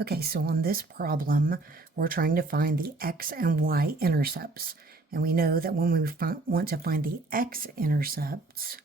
Okay, so on this problem, we're trying to find the x and y intercepts. And we know that when we want to find the x-intercepts,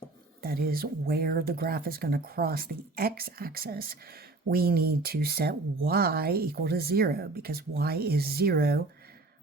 that is where the graph is going to cross the x-axis, we need to set y equal to 0, because y is 0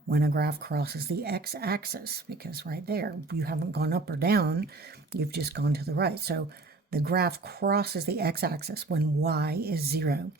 when a graph crosses the x-axis, because right there, you haven't gone up or down, you've just gone to the right. So the graph crosses the x-axis when y is 0.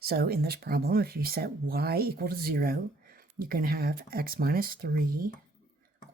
So in this problem, if you set y equal to 0, you're going to have x minus 3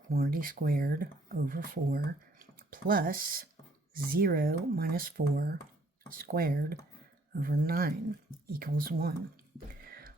quantity squared over 4 plus 0 minus 4 squared over 9 equals 1. All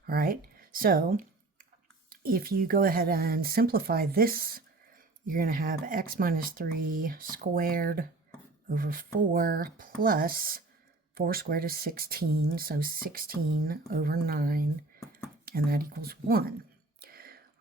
right, so if you go ahead and simplify this, you're going to have x minus 3 squared over 4 plus 4 squared is 16, so 16 over 9, and that equals 1.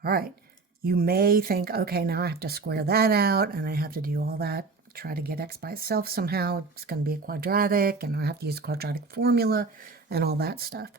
All right, you may think, okay, now I have to square that out, and I have to do all that, try to get x by itself somehow. It's going to be a quadratic, and I have to use a quadratic formula, and all that stuff.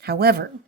However,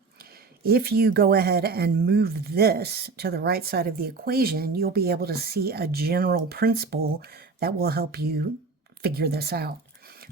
if you go ahead and move this to the right side of the equation, you'll be able to see a general principle that will help you figure this out.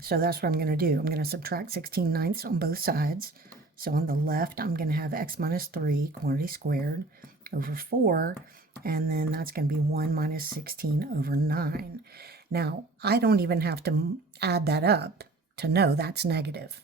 So that's what I'm going to do. I'm going to subtract 16/9 on both sides. So on the left, I'm going to have x minus 3 quantity squared over 4, and then that's going to be 1 minus 16 over 9. Now, I don't even have to add that up to know that's negative,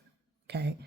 okay?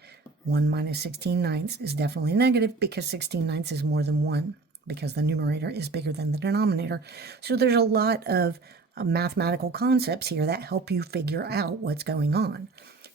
1 minus 16/9 is definitely negative because 16/9 is more than 1 because the numerator is bigger than the denominator. So there's a lot of mathematical concepts here that help you figure out what's going on.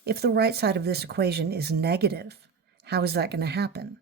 If the right side of this equation is negative, how is that going to happen?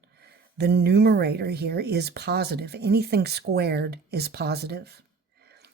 The numerator here is positive. Anything squared is positive.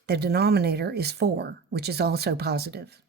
The denominator is 4, which is also positive.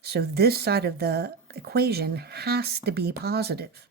So this side of the equation has to be positive.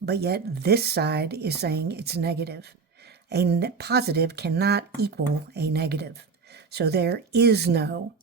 But yet this side is saying it's negative. A positive cannot equal a negative. So there is no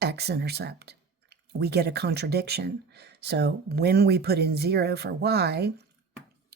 x-intercept. We get a contradiction. So when we put in 0 for y,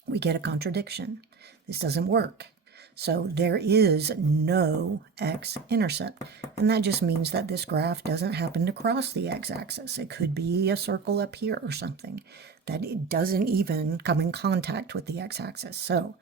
we get a contradiction. This doesn't work. So there is no x-intercept. And that just means that this graph doesn't happen to cross the x-axis. It could be a circle up here or something, that it doesn't even come in contact with the x-axis. So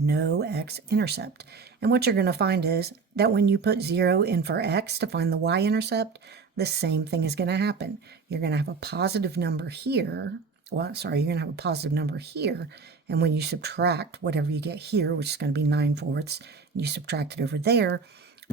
no x-intercept. And what you're going to find is that when you put 0 in for x to find the y-intercept, the same thing is going to happen. You're going to have a positive number here. Well, sorry, you're going to have a positive number here. And when you subtract whatever you get here, which is going to be 9/4, and you subtract it over there,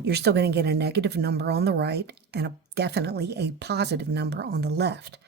you're still going to get a negative number on the right and definitely a positive number on the left,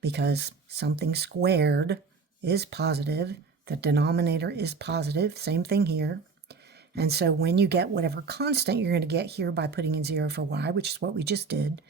because something squared is positive. The denominator is positive, same thing here. And so when you get whatever constant you're going to get here by putting in 0 for y, which is what we just did,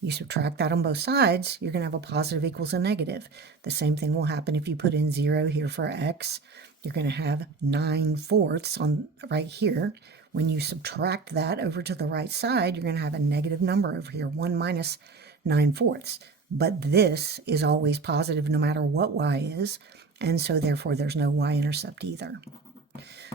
you subtract that on both sides, you're going to have a positive equals a negative. The same thing will happen if you put in 0 here for x. You're going to have 9/4 on right here. When you subtract that over to the right side, you're going to have a negative number over here, 1 minus 9/4. But this is always positive no matter what y is, and so therefore there's no y-intercept either.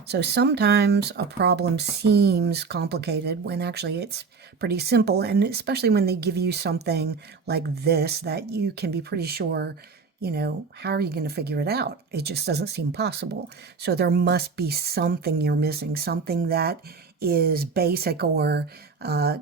So sometimes a problem seems complicated when actually it's pretty simple, and especially when they give you something like this that you can be pretty sure, you know, how are you going to figure it out? It just doesn't seem possible. So there must be something you're missing, something that is basic or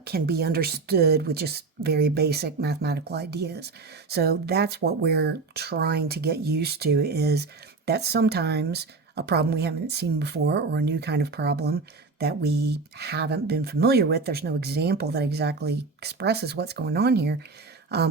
can be understood with just very basic mathematical ideas. So that's what we're trying to get used to, is that sometimes a problem we haven't seen before, or a new kind of problem that we haven't been familiar with, there's no example that exactly expresses what's going on here.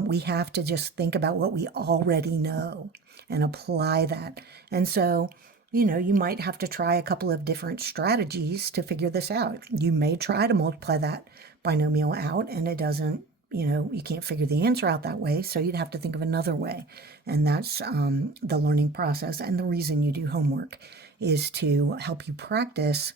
We have to just think about what we already know and apply that. And so, you know, you might have to try a couple of different strategies to figure this out. You may try to multiply that binomial out, and it doesn't, you know, you can't figure the answer out that way, so you'd have to think of another way. And that's the learning process. And the reason you do homework is to help you practice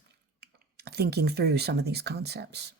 thinking through some of these concepts.